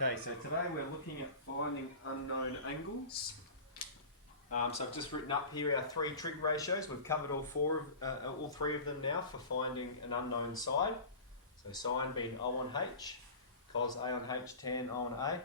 Okay, so today we're looking at finding unknown angles. So I've just written up here our three trig ratios. We've covered all three of them now for finding an unknown side. So sine being O on H, cos A on H, tan O on A.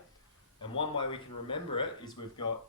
And one way we can remember it is we've got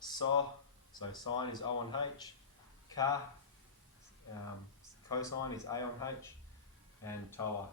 so sine is O on H, cosine is A on H, and toa,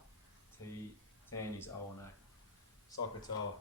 tan is O on A. SOHCAHTOA.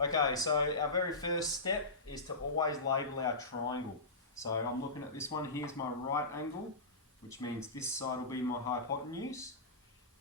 Okay, so our very first step is to always label our triangle. So I'm looking at this one, here's my right angle, which means this side will be my hypotenuse.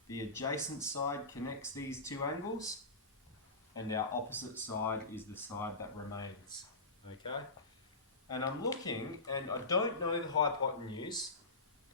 The adjacent side connects these two angles, and our opposite side is the side that remains. Okay? And I'm looking, and I don't know the hypotenuse,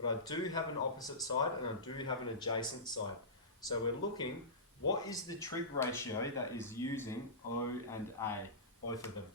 but I do have an opposite side and I do have an adjacent side. So we're looking, what is the trig ratio that is using O and A, both of them?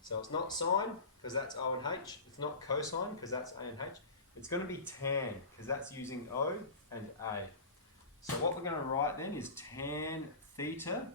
So it's not sine, because that's O and H. It's not cosine, because that's A and H. It's going to be tan, because that's using O and A. So what we're going to write then is tan theta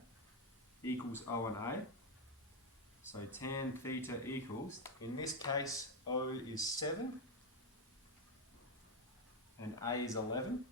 equals O and A. So tan theta equals, in this case, O is 7 and A is 11.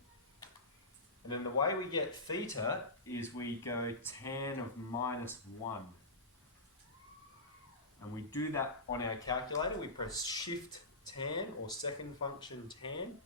And then the way we get theta is we go tan of -1. And we do that on our calculator. We press shift tan or second function tan.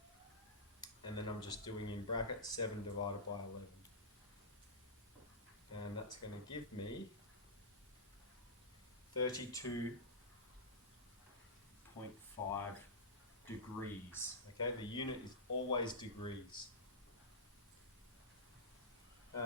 And then I'm just doing in brackets 7 divided by 11. And that's going to give me 32.5 degrees. Okay, the unit is always degrees.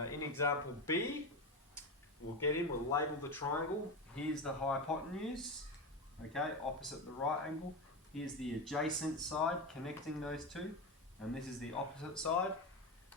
In example B, we'll label the triangle. Here's the hypotenuse, okay, opposite the right angle. Here's the adjacent side connecting those two, and this is the opposite side.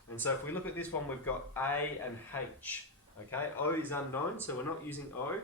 And so if we look at this one, we've got A and H, okay. O is unknown, so we're not using O.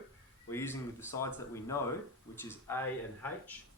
We're using the sides that we know, which is A and H.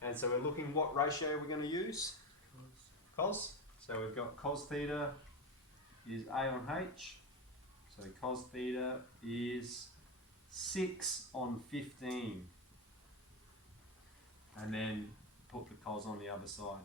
And so we're looking what ratio we're going to use? Cos. So we've got cos theta is A on H, so cos theta is 6 on 15, and then put the cos on the other side.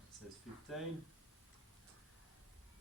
That says 15,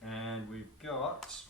and we've got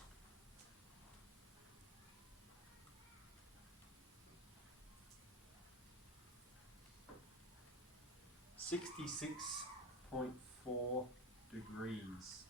66.4 degrees.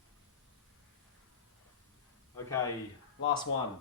Okay, last one.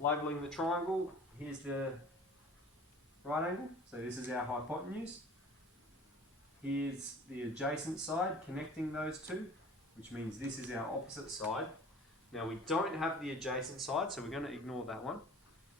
Labeling the triangle. Here's the right angle. So this is our hypotenuse. Here's the adjacent side connecting those two, which means this is our opposite side. Now we don't have the adjacent side, so we're going to ignore that one.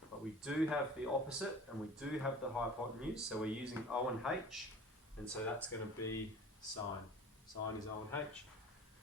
But we do have the opposite, and we do have the hypotenuse. So we're using O and H, and so that's going to be sine. Sine is O and H.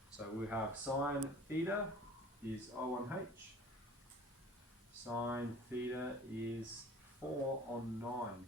So we have sine theta is O on H. Sine theta is 4 on 9.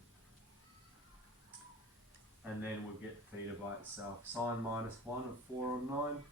And then we'll get theta by itself. Sine -1 of 4 on 9.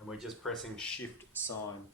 And we're just pressing shift sine.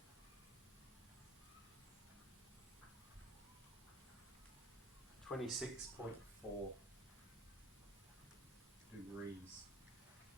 (26.4 degrees).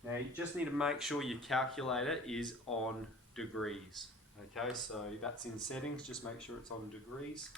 Now you just need to make sure your calculator is on degrees. Okay, so that's in settings, just make sure it's on degrees.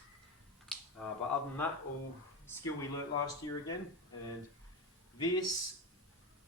But other than that, all skill we learnt last year again. And this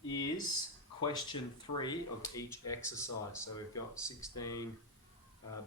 is question 3 of each exercise. So we've got 16,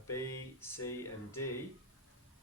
B, C and D.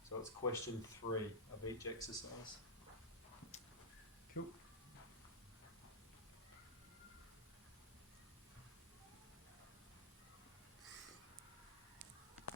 So it's question 3 of each exercise.